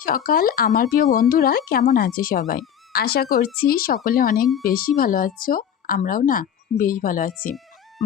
সকাল আমার প্রিয় বন্ধুরা কেমন আছে সবাই? আশা করছি সকলে অনেক বেশি ভালো আছো। আমরাও না বেশ ভালো আছি।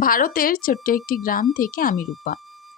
ভারতের ছোট্ট একটি গ্রাম থেকে আমি রূপা।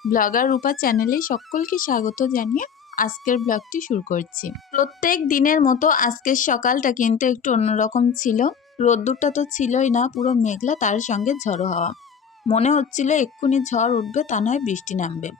ব্লগার রূপা চ্যানেলে সকলকে স্বাগত জানিয়ে আজকের ব্লগটি শুরু করছি। প্রত্যেক দিনের মতো আজকের সকালটা কিন্তু একটু অন্যরকম ছিল। রোদ্দুরটা তো ছিলই না, পুরো মেঘলা, তার সঙ্গে ঝড়ো হাওয়া। মনে হচ্ছিল এক্ষুনি ঝড় উঠবে, তা নয় বৃষ্টি নামবে।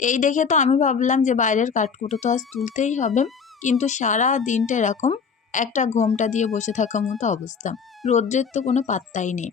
এই দেখে তো আমি ভাবলাম যে বাইরের কাঠকুটো তো আজ তুলতেই হবে, কিন্তু সারা দিনটা এরকম একটা ঘোমটা দিয়ে বসে থাকার মতো অবস্থা। রোদ্রের তো কোনো পাত্তাই নেই।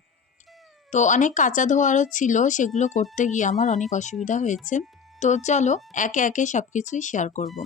তো অনেক কাঁচা ধোয়ারও ছিল, সেগুলো করতে গিয়ে আমার অনেক অসুবিধা হয়েছে। তো চলো একে একে সব কিছুই শেয়ার করব।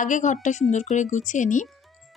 আগে ঘরটা সুন্দর করে গুছিয়ে নিই।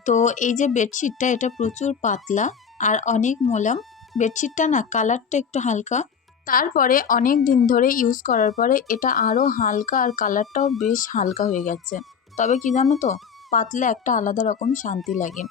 তো এই যে বেডশিটটা, এটা প্রচুর পাতলা আর অনেক মোলাম। বেডশিটটা না কালারটা একটু হালকা, তারপরে অনেক দিন ধরে ইউজ করার পরে এটা আরও হালকা আর কালারটাও বেশ হালকা হয়ে গেছে। তবে কি জানো তো, পাতলে একটা আলাদা রকম শান্তি লাগে।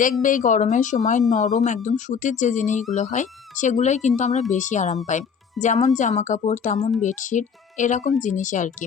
দেখবে এই গরমের সময় নরম একদম সুতির যে জিনিসগুলো হয় সেগুলোই কিন্তু আমরা বেশি আরাম পাই। যেমন জামা কাপড় তেমন বেডশিট, এরকম জিনিস আর কি।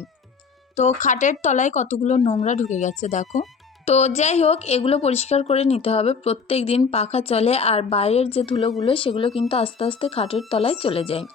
তো খাটের তলায় কতগুলো নোংরা ঢুকে গেছে দেখো। তো যাই হোক, এগুলো পরিষ্কার করে নিতে হবে। প্রত্যেক দিন পাখা চলে আর বাইরের যে ধুলোগুলো সেগুলো কিন্তু আস্তে আস্তে খাটের তলায় চলে যায়।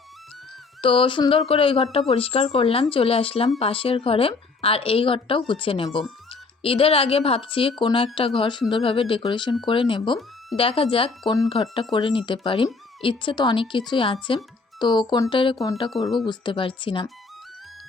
তো সুন্দর করে ওই ঘরটা পরিষ্কার করলাম, চলে আসলাম পাশের ঘরে। আর এই ঘরটাও গুছিয়ে নেব। ঈদের আগে ভাবছি কোনো একটা ঘর সুন্দরভাবে ডেকোরেশন করে নেব। দেখা যাক কোন ঘরটা করে নিতে পারি। ইচ্ছে তো অনেক কিছুই আছে, তো কোনটা করব বুঝতে পারছি না।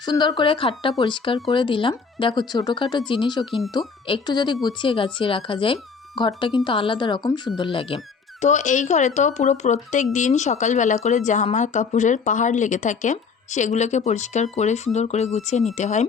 সুন্দর করে খাটটা পরিষ্কার করে দিলাম। দেখো ছোটোখাটো জিনিসও কিন্তু একটু যদি গুছিয়ে গাছিয়ে রাখা যায়, ঘরটা কিন্তু আলাদা রকম সুন্দর লাগে। তো এই ঘরে তো পুরো প্রত্যেক দিন সকালবেলা করে জামা কাপড়ের পাহাড় লেগে থাকে, সেগুলোকে পরিষ্কার করে সুন্দর করে গুছিয়ে নিতে হয়।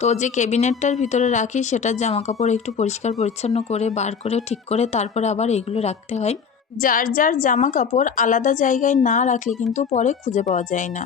তো যে ক্যাবিনেটটার ভিতরে রাখি সেটার জামা কাপড় একটু পরিষ্কার পরিচ্ছন্ন করে বার করে ঠিক করে তারপরে আবার এগুলো রাখতে হয়। যার যার জামা কাপড় আলাদা জায়গায় না রাখলে কিন্তু পরে খুঁজে পাওয়া যায় না।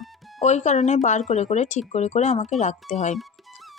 ওই কারণে বার করে করে ঠিক করে করে আমাকে রাখতে হয়।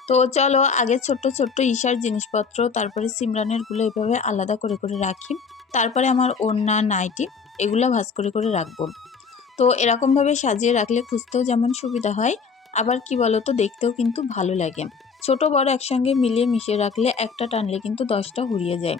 তো চলো আগে ছোট্ট ছোট্ট ঈশার জিনিসপত্র, তারপরে সিমরানেরগুলো এভাবে আলাদা করে করে রাখি। তারপরে আমার ওড়না নাইটি এগুলো ভাঁজ করে করে রাখবো। তো এরকমভাবে সাজিয়ে রাখলে খুঁজতেও যেমন সুবিধা হয়, আবার কি বলো তো দেখতেও কিন্তু ভালো লাগে। ছোট বড় একসঙ্গে মিলিয়ে মিশিয়ে রাখলে একটা টানলে কিন্তু 10টা হুড়িয়ে যায়।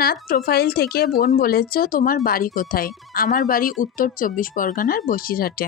নাথ প্রোফাইল থেকে বোন বলেছ তোমার বাড়ি কোথায়? আমার বাড়ি উত্তর 24 পরগনার বসিরহাটে।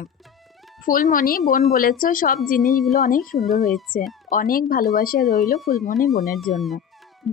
ফুলমণি বোন বলেছ সব জিনিসগুলো অনেক সুন্দর হয়েছে। অনেক ভালোবাসা রইল ফুলমণি বোনের জন্য।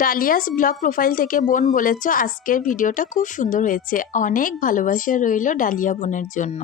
ডালিয়াস ব্লগ প্রোফাইল থেকে বোন বলেছ আজকের ভিডিওটা খুব সুন্দর হয়েছে। অনেক ভালোবাসা রইল ডালিয়া বোনের জন্য।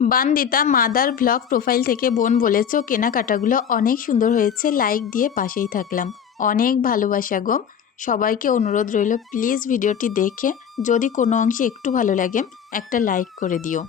বান্দিতা মাদার ব্লগ প্রোফাইল থেকে বোন বলেছ কেনাকাটাগুলো অনেক সুন্দর হয়েছে, লাইক দিয়ে পাশেই থাকলাম। অনেক ভালোবাসা গো। সবাইকে অনুরোধ রইল প্লিজ ভিডিওটি দেখে যদি কোনো অংশে একটু ভালো লাগে একটা লাইক করে দিও।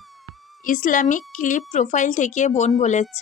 ইসলামিক ক্লিপ প্রোফাইল থেকে বোন বলেছ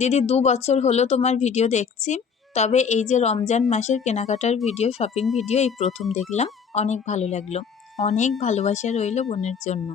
দিদি 2 বছর হলো তোমার ভিডিও দেখছি, তবে এই যে রমজান মাসের কেনাকাটার ভিডিও, শপিং ভিডিও এই প্রথম দেখলাম, অনেক ভালো লাগলো। অনেক ভালোবাসা রইল বোনের জন্য।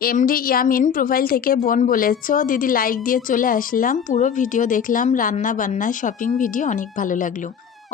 এমডি ইয়ামিন প্রোফাইল থেকে বোন বলেছ দিদি লাইক দিয়ে চলে আসলাম, পুরো ভিডিও দেখলাম, রান্না বান্না শপিং ভিডিও অনেক ভালো লাগলো।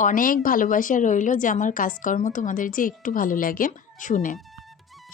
অনেক ভালোবাসা রইল যে আমার কাজকর্ম তোমাদের যে একটু ভালো লাগে শুনে।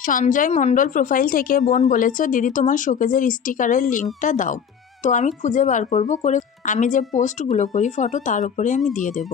সঞ্জয় মণ্ডল প্রোফাইল থেকে বোন বলেছ দিদি তোমার শোকেজের স্টিকারের লিঙ্কটা দাও। তো আমি খুঁজে বার করব, করে আমি যে পোস্টগুলো করি ফটো তার উপরে আমি দিয়ে দেব।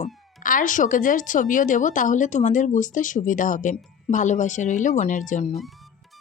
আর শোকেজের ছবিও দেব, তাহলে তোমাদের বুঝতে সুবিধা হবে। ভালোবাসা রইল বোনের জন্য।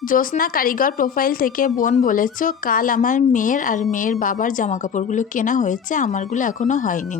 জ্যোৎস্না কারিগর প্রোফাইল থেকে বোন বলেছ কাল আমার মেয়ের আর মেয়ের বাবার জামা কাপড়গুলো কেনা হয়েছে, আমারগুলো এখনও হয়নি।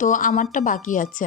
তো আমারটা বাকি আছে।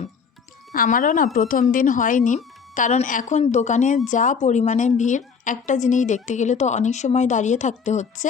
আমারও না প্রথম দিন হয়নি, কারণ এখন দোকানে যা পরিমাণে ভিড়, একটা জিনিস দেখতে গেলে তো অনেক সময় দাঁড়িয়ে থাকতে হচ্ছে,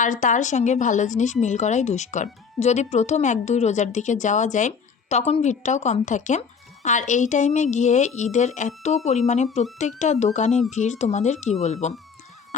আর তার সঙ্গে ভালো জিনিস মিল করাই দুষ্কর। যদি প্রথম 1-2 রোজার দিকে যাওয়া যায় তখন ভিড়টাও কম থাকে। আর এই টাইমে গিয়ে ঈদের এত পরিমাণে প্রত্যেকটা দোকানে ভিড় তোমাদের কি বলবো।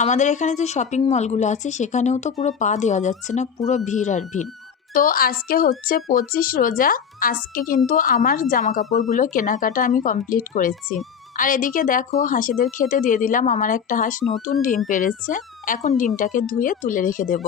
আমাদের এখানে যে শপিং মলগুলো আছে সেখানেও তো পুরো পা দেওয়া যাচ্ছে না, পুরো ভিড় আর ভিড়। তো আজকে হচ্ছে 25 রোজা। আজকে কিন্তু আমার জামা কাপড়গুলো কেনাকাটা আমি কমপ্লিট করেছি। আর এদিকে দেখো হাঁসেদের খেতে দিয়ে দিলাম। আমার একটা হাঁস নতুন ডিম পেড়েছে, এখন ডিমটাকে ধুয়ে তুলে রেখে দেব।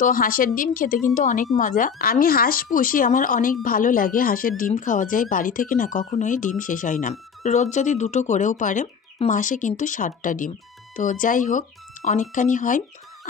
তো হাঁসের ডিম খেতে কিন্তু অনেক মজা। আমি হাঁস পুষি, আমার অনেক ভালো লাগে। হাঁসের ডিম খাওয়া যায়, বাড়ি থেকে না কখনোই ডিম শেষ হয় না। রোজ যদি 2টো করেও পারে, মাসে কিন্তু 7টা ডিম। তো যাই হোক, অনেকখানি হয়।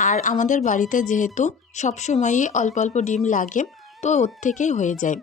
আর আমাদের বাড়িতে যেহেতু সবসময়ই অল্প অল্প ডিম লাগে, তো ওর থেকেই হয়ে যায়।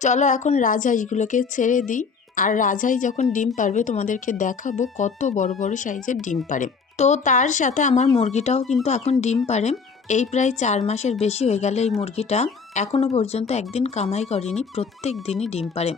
চলো এখন রাজহাঁসগুলোকে ছেড়ে দিই। আর রাজহাঁস যখন ডিম পারবে তোমাদেরকে দেখাবো কত বড় বড় সাইজের ডিম পারে। তো তার সাথে আমার মুরগিটাও কিন্তু এখন ডিম পারে। এই প্রায় 4 মাসের বেশি হয়ে গেল এই মুরগিটা এখনও পর্যন্ত একদিন কামাই করেনি, প্রত্যেক দিনই ডিম পারে।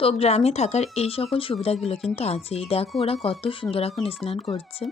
তো গ্রামে থাকার এই সকল সুবিধাগুলো কিন্তু আছেই। দেখো ওরা কত সুন্দর এখন স্নান করছে।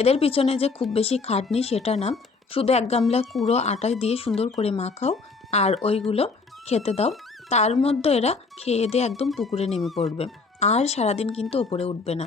এদের পিছনে যে খুব বেশি খাটনি সেটা না, শুধু 1 গামলা কুড়ো আটা দিয়ে সুন্দর করে মাখাও আর ওইগুলো খেতে দাও, তার মধ্যে এরা খেয়ে দিয়ে একদম পুকুরে নেমে পড়বে, আর সারাদিন কিন্তু ওপরে উঠবে না।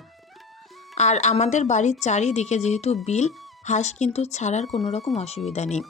আর আমাদের বাড়ির চারিদিকে যেহেতু বিল, হাঁস কিন্তু ছাড়ার কোনো রকম অসুবিধা নেই।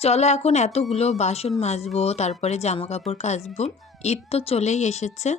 চলো এখন এতগুলো বাসন মাজবো, তারপরে জামা কাপড় কাচবো। ঈদ তো চলেই এসেছে,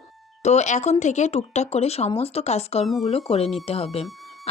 তো এখন থেকে টুকটাক করে সমস্ত কাজকর্মগুলো করে নিতে হবে।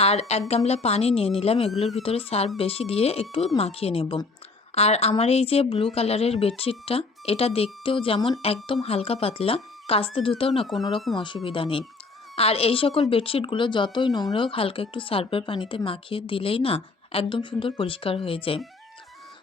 আর 1 গামলা পানি নিয়ে নিলাম, এগুলোর ভিতরে সার্ফ বেশি দিয়ে একটু মাখিয়ে নেব। আর আমার এই যে ব্লু কালারের বেডশিটটা, এটা দেখতেও যেমন একদম হালকা পাতলা, কাচতে ধুতেও না কোনো রকম অসুবিধা নেই। আর এই সকল বেডশিটগুলো যতই নোংরা হোক হালকা একটু সার্ফের পানিতে মাখিয়ে দিলেই না একদম সুন্দর পরিষ্কার হয়ে যায়।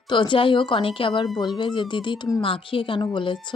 তো যাই হোক, অনেকে আবার বলবে যে দিদি তুমি মাখিয়ে কেন বলেছ।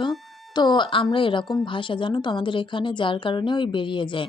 তো আমরা এরকম ভাষা জানো তো আমাদের এখানে, যার কারণে ওই বেরিয়ে যায়।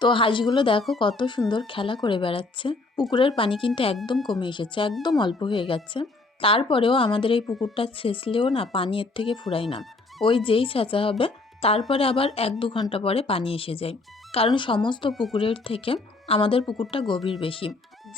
তো হাঁসগুলো দেখো কত সুন্দর খেলা করে বেড়াচ্ছে। পুকুরের পানি কিন্তু একদম কমে এসেছে, একদম অল্প হয়ে গেছে। তারপরেও আমাদের এই পুকুরটা ছেঁচলেও না পানি এর থেকে ফুরায় না। ওই যেই ছেঁচা হবে তারপরে আবার 1-2 ঘন্টা পরে পানি এসে যায়, কারণ সমস্ত পুকুরের থেকে আমাদের পুকুরটা গভীর বেশি,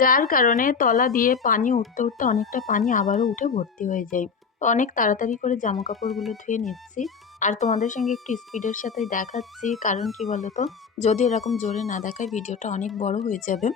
যার কারণে তলা দিয়ে পানি উঠতে উঠতে অনেকটা পানি আবারও উঠে ভর্তি হয়ে যায়। তো অনেক তাড়াতাড়ি করে জামা কাপড়গুলো ধুয়ে নিচ্ছি আর তোমাদের সঙ্গে একটু স্পিডের সাথে দেখাচ্ছি, কারণ কি বলতো, যদি এরকম জোরে না দেখায় ভিডিওটা অনেক বড় হয়ে যাবে।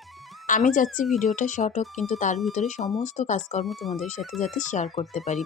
আমি চাচ্ছি ভিডিওটা শর্ট হোক, কিন্তু তার ভিতরে সমস্ত কাজকর্ম তোমাদের সাথে যাতে শেয়ার করতে পারি।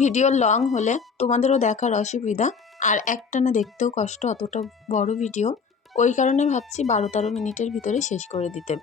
ভিডিও লং হলে তোমাদেরও দেখার অসুবিধা, আর একটানা দেখতেও কষ্ট অতটা বড় ভিডিও। ওই কারণে ভাবছি 12-13 মিনিটের ভিতরে শেষ করে দিতে।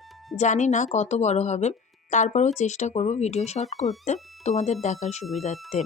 জানি না কত বড় হবে, তারপরেও চেষ্টা করব ভিডিও শর্ট করতে তোমাদের দেখার সুবিধার্থে।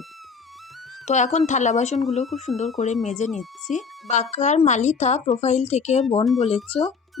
তো এখন থালা বাসনগুলো খুব সুন্দর করে মেজে নিচ্ছি। বাঁকার মালিথা প্রোফাইল থেকে বোন বলেছ,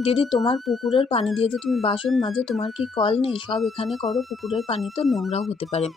দিদি তোমার পুকুরের পানি দিয়ে যে তুমি বাসন মাজো, তোমার কি কল নেই? সব এখানে করো, পুকুরের পানি তো নোংরাও হতে পারে।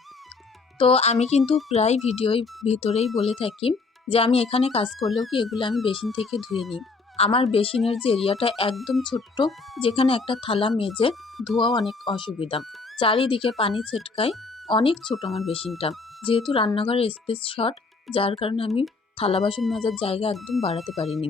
তো আমি কিন্তু প্রায় ভিডিওর ভিতরেই বলে থাকি যে আমি এখানে কাজ করলেও কি এগুলো আমি বেসিন থেকে ধুয়ে নিই। আমার বেসিনের যে এরিয়াটা একদম ছোট্ট, যেখানে একটা থালা মেজে ধোয়া অনেক অসুবিধা, চারিদিকে পানি ছিটকায়, অনেক ছোট আমার বেসিনটা। যেহেতু রান্নাঘরের স্পেস শর্ট, যার কারণে আমি থালা বাসন মাজার জায়গা একদম বাড়াতে পারিনি।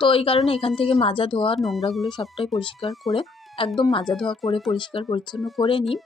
তো এই কারণে এখান থেকে মাজা ধোয়া নোংরাগুলো সবটাই পরিষ্কার করে একদম মাজা ধোয়া করে পরিষ্কার পরিচ্ছন্ন করে নিই।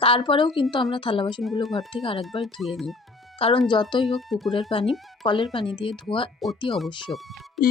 তারপরেও কিন্তু আমরা থালা বাসনগুলো ঘর থেকে আরেকবার ধুয়ে নিই, কারণ যতই হোক পুকুরের পানি কলের পানি দিয়ে ধোয়া অতি আবশ্যক।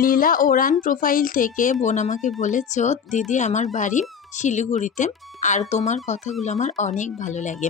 লীলা ওরান প্রোফাইল থেকে বোন আমাকে বলেছ, দিদি আমার বাড়ি শিলিগুড়িতে, আর তোমার কথাগুলো আমার অনেক ভালো লাগে।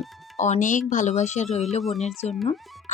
অনেক ভালোবাসা রইল বোনের জন্য,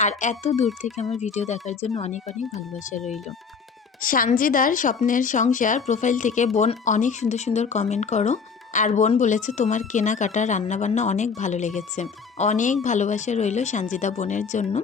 আর এত দূর থেকে আমার ভিডিও দেখার জন্য অনেক অনেক ভালোবাসা রইল। সানজিদার স্বপ্নের সংসার প্রোফাইল থেকে বোন অনেক সুন্দর সুন্দর কমেন্ট করো, আর বোন বলেছে তোমার কেনাকাটা রান্নাবান্না অনেক ভালো লেগেছে। অনেক ভালোবাসা রইল সানজিদা বোনের জন্য,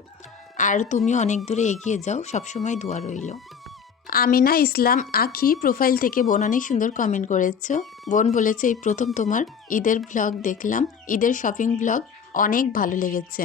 আর তুমিও অনেক দূরে এগিয়ে যাও, সবসময় দোয়া রইল। আমিনা ইসলাম আখি প্রোফাইল থেকে বোন অনেক সুন্দর কমেন্ট করেছো। বোন বলেছে এই প্রথম তোমার ঈদের ব্লগ দেখলাম, ঈদের শপিং ব্লগ অনেক ভালো লেগেছে।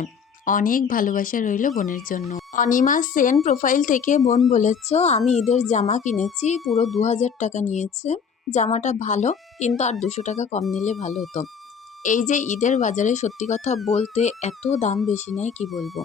অনেক ভালোবাসা রইল বোনের জন্য। অনিমা সেন প্রোফাইল থেকে বোন বলেছ, আমি ঈদের জামা কিনেছি, পুরো 2000 টাকা নিয়েছে। জামাটা ভালো, কিন্তু আর 200 টাকা কম নিলে ভালো হতো। এই যে ঈদের বাজারে সত্যি কথা বলতে এত দাম বেশি নেয় কি বলবো।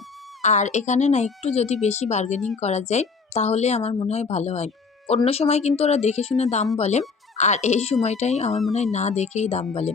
আর এখানে না একটু যদি বেশি বার্গেনিং করা যায় তাহলে আমার মনে হয় ভালো হয়। অন্য সময় কিন্তু ওরা দেখে শুনে দাম বলে, আর এই সময়টাই আমার মনে হয় না দেখেই দাম বলে,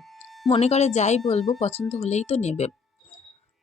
মনে করে যাই বলবো পছন্দ হলেই তো নেবে।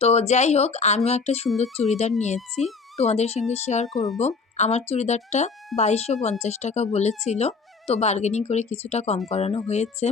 তো যাই হোক, আমিও একটা সুন্দর চুড়িদার নিয়েছি, তোমাদের সঙ্গে শেয়ার করব। আমার চুড়িদারটা 2250 টাকা বলেছিল, তো বার্গেনিং করে কিছুটা কম করানো হয়েছে।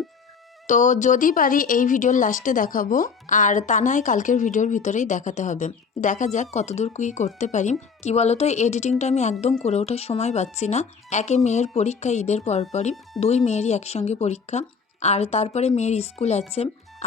তো যদি পারি এই ভিডিওর লাস্টে দেখাবো, আর তা নয় কালকের ভিডিওর ভিতরেই দেখাতে হবে। দেখা যাক কতদূর কী করতে পারি। কি বলতো, এডিটিংটা আমি একদম করে ওঠার সময় পাচ্ছি না। একে মেয়ের পরীক্ষা ঈদের পরপরই, 2 মেয়েরই একসঙ্গে পরীক্ষা, আর তারপরে মেয়ের স্কুল আছে,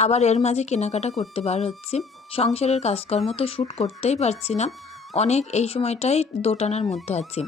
আবার এর মাঝে কেনাকাটা করতে বার হচ্ছি, সংসারের কাজকর্ম তো শ্যুট করতেই পারছি না। অনেক এই সময়টাই দোটানার মধ্যে আছি।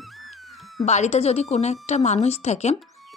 বাড়িতে যদি কোনো একটা মানুষ থাকে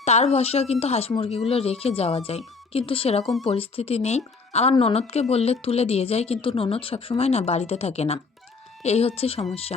তার ভরসায় কিন্তু হাঁস মুরগিগুলো রেখে যাওয়া যায়, কিন্তু সেরকম পরিস্থিতি নেই। আমার ননদকে বললে তুলে দিয়ে যায়, কিন্তু ননদ সবসময় না বাড়িতে থাকে না, এই হচ্ছে সমস্যা।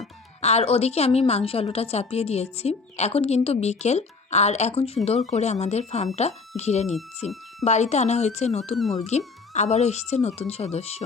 আর ওদিকে আমি মাংস আলুটা চাপিয়ে দিয়েছি। এখন কিন্তু বিকেল, আর এখন সুন্দর করে আমাদের ফার্মটা ঘিরে নিচ্ছি। বাড়িতে আনা হয়েছে নতুন মুরগি, আবারও এসেছে নতুন সদস্য।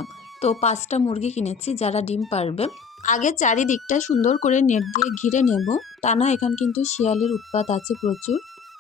তো 5টা মুরগি কিনেছি যারা ডিম পারবে। আগে চারিদিকটা সুন্দর করে নেট দিয়ে ঘিরে নেব, তা না এখানে কিন্তু শিয়ালের উৎপাত আছে প্রচুর।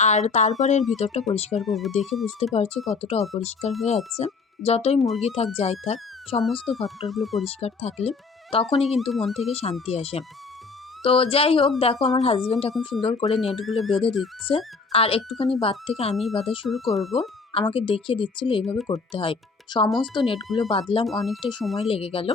আর তারপরে এর ভিতরটা পরিষ্কার করব। দেখে বুঝতে পারছো কতটা অপরিষ্কার হয়ে আছে। যতই মুরগি থাক যাই থাক, সমস্ত ঘরটাগুলো পরিষ্কার থাকলে তখনই কিন্তু মন থেকে শান্তি আসে। তো যাই হোক, দেখো আমার হাজব্যান্ড এখন সুন্দর করে নেটগুলো বেঁধে দিচ্ছে। আর একটুখানি বাদ থেকে আমি বাঁধা শুরু করব। আমাকে দেখিয়ে দিচ্ছিল এইভাবে করতে হয়। সমস্ত নেটগুলো বাঁধলাম, অনেকটা সময় লেগে গেল।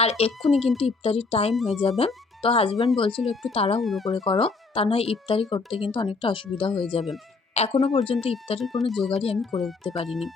আর এক্ষুনি কিন্তু ইফতারির টাইম হয়ে যাবে। তো হাজব্যান্ড বলছিল একটু তাড়াহুড়ো করে করো, তা নয় ইফতারি করতে কিন্তু অনেকটা অসুবিধা হয়ে যাবে। এখনও পর্যন্ত ইফতারির কোনো জোগাড়ই আমি করে উঠতে পারিনি।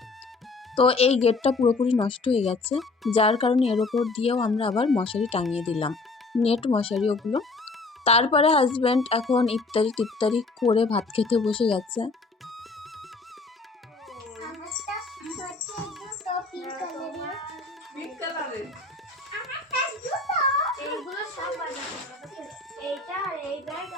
তো এই গেটটা পুরোপুরি নষ্ট হয়ে গেছে, যার কারণে এর ওপর দিয়েও আমরা আবার মশারি টাঙিয়ে দিলাম, নেট মশারি ওগুলো। তারপরে হাজব্যান্ড এখন ইফতারি টিফতারি করে ভাত খেতে বসে গেছে।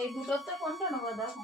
এই দুটোতে কোনটা নেবো দেখো,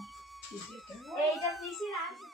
এইটা পিসি আছে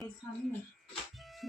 এই সামনে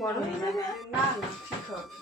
বড় হয়ে যাবে না, না ঠিক হবে,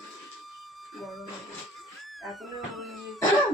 বড় হবে এখন ওই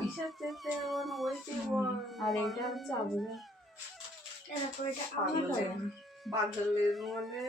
কিসের চেতে ওই আর এটা হচ্ছে আবুলে এরকম, এটা পাগলের মনে।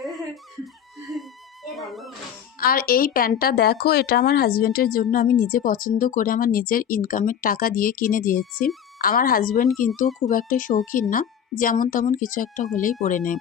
আর এই প্যান্টটা দেখো, এটা আমার হাজব্যান্ডের জন্য আমি নিজে পছন্দ করে আমার নিজের ইনকামের টাকা দিয়ে কিনে দিয়েছি। আমার হাজব্যান্ড কিন্তু খুব একটা শৌখিন না, যেমন তেমন কিছু একটা হলেই পরে নেয়।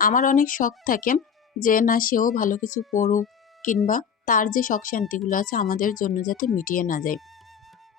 আমার অনেক শখ থাকে যে না সেও ভালো কিছু পড়ুক, কিংবা তার যে শখ শান্তিগুলো আছে আমাদের জন্য যাতে মিটিয়ে না যায়।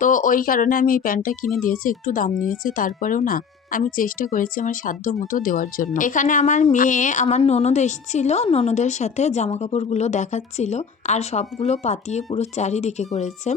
তো ওই কারণে আমি এই প্যান্টটা কিনে দিয়েছি, একটু দাম নিয়েছে, তারপরেও না আমি চেষ্টা করেছি আমার সাধ্য মতো দেওয়ার জন্য। এখানে আমার মেয়ে আমার ননদ এসেছিল, ননদের সাথে জামা কাপড়গুলো দেখাচ্ছিল আর সবগুলো পাতিয়ে পুরো চারিদিকে করেছে।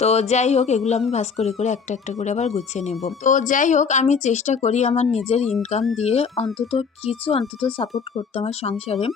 তো যাই হোক, এগুলো আমি ভাঁজ করে করে একটা একটা করে আবার গুছিয়ে নেব। তো যাই হোক, আমি চেষ্টা করি আমার নিজের ইনকাম দিয়ে অন্তত সাপোর্ট করতে আমার সংসারে।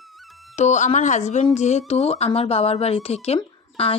তো আমার হাজব্যান্ড যেহেতু আমার বাবার বাড়ি থেকে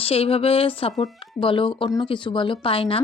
সেইভাবে সাপোর্ট বলো অন্য কিছু বলো পায় না,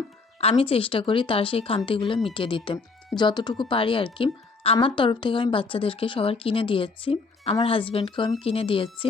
আমি চেষ্টা করি তার সেই খামতিগুলো মিটিয়ে দিতে যতটুকু পারি আর কি। আমার তরফ থেকে আমি বাচ্চাদেরকে সবার কিনে দিয়েছি, আমার হাজব্যান্ডকেও আমি কিনে দিয়েছি।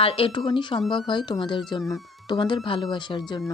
আর এটুকুনি সম্ভব হয় তোমাদের জন্য, তোমাদের ভালোবাসার জন্য।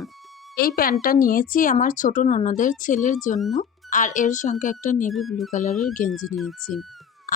এই প্যান্টটা নিয়েছি আমার ছোট ননদের ছেলের জন্য, আর এর সঙ্গে একটা নেভি ব্লু কালারের গেঞ্জি নিয়েছি।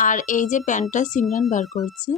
আর এই যে প্যান্টটা সিমরান বার করছে,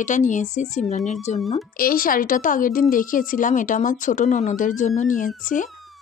এটা নিয়েছি সিমরানের জন্য। এই শাড়িটা তো আগের দিন দেখিয়েছিলাম, এটা আমার ছোট ননদের জন্য নিয়েছি।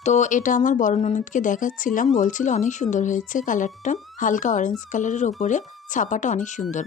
তো এটা আমার বড় ননদকে দেখাচ্ছিলাম, বলছিল অনেক সুন্দর হয়েছে কালারটা, হালকা অরেঞ্জ কালারের ওপরে ছাপাটা অনেক সুন্দর।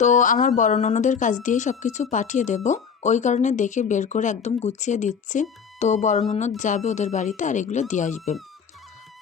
তো আমার বড় ননদের কাছ দিয়ে সব কিছু পাঠিয়ে দেব, ওই কারণে দেখে বের করে একদম গুছিয়ে দিচ্ছি। তো বড় ননদ যাবে ওদের বাড়িতে আর এগুলো দিয়ে আসবে।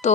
তো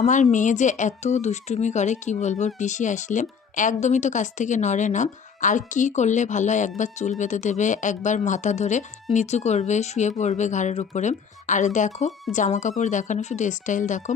আমার মেয়ে যে এত দুষ্টুমি করে কি বলবো, পিসি আসলে একদমই তো কাছ থেকে নড়ে না। আর কি করলে ভালো হয়, একবার চুল বেঁধে দেবে, একবার মাথা ধরে নিচু করবে, শুয়ে পড়বে ঘাড়ের উপরে। আর দেখো জামা কাপড় দেখানো শুধু স্টাইল দেখো।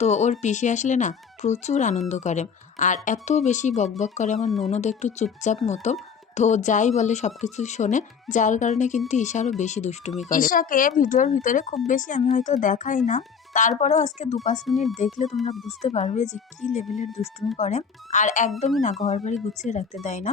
তো ওর পিসি আসলে না প্রচুর আনন্দ করে, আর এত বেশি বকবক করে। আমার ননদ একটু চুপচাপ মতো, তো যাই বলে সব কিছু শোনে, যার কারণে কিন্তু ঈশারও বেশি দুষ্টুমি করে। ঈশাকে ভিডিওর ভিতরে খুব বেশি আমি হয়তো দেখাই না, তারপরেও আজকে 2-5 মিনিট দেখলে তোমরা বুঝতে পারবে যে কি লেভেলের দুষ্টুমি করে। আর একদমই না ঘর বাড়ি গুছিয়ে রাখতে দেয় না,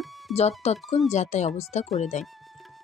তৎক্ষণ যাতাই অবস্থা করে দেয়।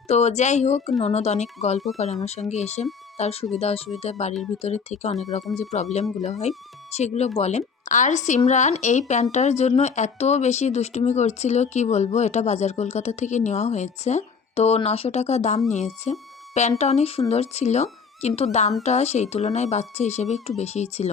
তো যাই হোক, ননদ অনেক গল্প করে আমার সঙ্গে এসে, তার সুবিধা অসুবিধা বাড়ির ভিতরে থেকে অনেক রকম যে প্রবলেমগুলো হয় সেগুলো বলেন। আর সিমরান এই প্যান্টটার জন্য এত বেশি দুষ্টুমি করছিল কি বলবো, এটা বাজার কলকাতা থেকে নেওয়া হয়েছে। তো 900 টাকা দাম নিয়েছে। প্যান্টটা অনেক সুন্দর ছিল, কিন্তু দামটা সেই তুলনায় বাচ্চা হিসেবে একটু বেশিই ছিল।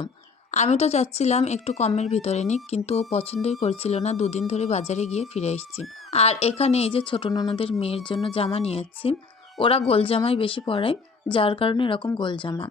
আমি তো চাচ্ছিলাম একটু কমের ভিতরে নিক, কিন্তু ও পছন্দই করছিল না। 2 দিন ধরে বাজারে গিয়ে ফিরে এসেছি। আর এখানে এই যে ছোট ননদের মেয়ের জন্য জামা নিয়েছি, ওরা গোল জামাই বেশি পরায়, যার কারণে এরকম গোল জামা।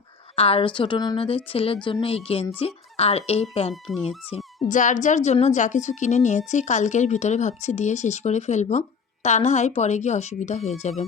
আর ছোট ননদের ছেলের জন্য এই গেঞ্জি আর এই প্যান্ট নিয়েছি। যার যার জন্য যা কিছু কিনে নিয়েছি কালকের ভিতরে ভাবছি দিয়ে শেষ করে ফেলবো, তা না হয় পরে গিয়ে অসুবিধা হয়ে যাবে।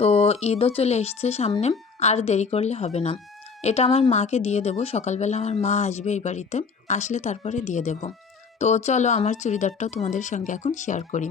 তো ঈদও চলে এসছে সামনে, আর দেরি করলে হবে না। এটা আমার মাকে দিয়ে দেব, সকালবেলা আমার মা আসবে এই বাড়িতে, আসলে তারপরে দিয়ে দেব। তো চলো আমার চুড়িদারটাও তোমাদের সঙ্গে এখন শেয়ার করি।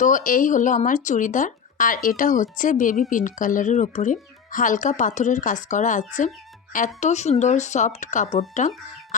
তো এই হলো আমার চুড়িদার, আর এটা হচ্ছে বেবি পিঙ্ক কালারের ওপরে হালকা পাথরের কাজ করা আছে। এত সুন্দর সফট কাপড়টা,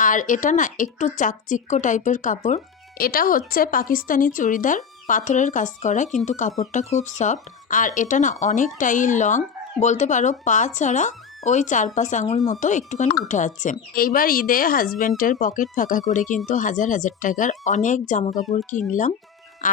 আর এটা না একটু চাকচিক্য টাইপের কাপড়। এটা হচ্ছে পাকিস্তানি চুড়িদার, পাথরের কাজ করা, কিন্তু কাপড়টা খুব সফট। আর এটা না অনেকটাই লং, বলতে পারো পা ছাড়া ওই 4-5 আঙুল মতো একটুখানি উঠে আছে। এইবার ঈদে হাজব্যান্ডের পকেট ফাঁকা করে কিন্তু হাজার হাজার টাকার অনেক জামা কাপড় কিনলাম।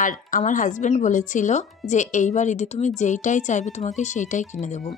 আর আমার হাজব্যান্ড বলেছিল যে এইবার ঈদে তুমি যেইটাই চাইবে তোমাকে সেইটাই কিনে দেবো।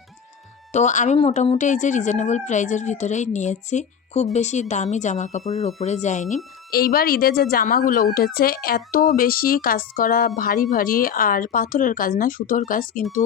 তো আমি মোটামুটি এই যে রিজনেবল প্রাইজের ভিতরেই নিয়েছি, খুব বেশি দামি জামা কাপড়ের ওপরে যায়নি। এইবার ঈদে যে জামাগুলো উঠেছে এত বেশি কাজ করা, ভারী ভারী, আর পাথরের কাজ না, সুতোর কাজ, কিন্তু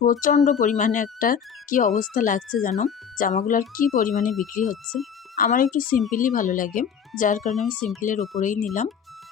প্রচণ্ড পরিমাণে একটা কি অবস্থা লাগছে জানো, জামাগুলোর কি পরিমাণে বিক্রি হচ্ছে। আমার একটু সিম্পলই ভালো লাগে, যার কারণে আমি সিম্পলের ওপরেই নিলাম।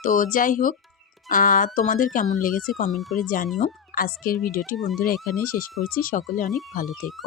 তো যাই হোক, তোমাদের কেমন লেগেছে কমেন্ট করে জানিও। আজকের ভিডিওটি বন্ধুরা এখানেই শেষ করছি, সকলে অনেক ভালো থেকো।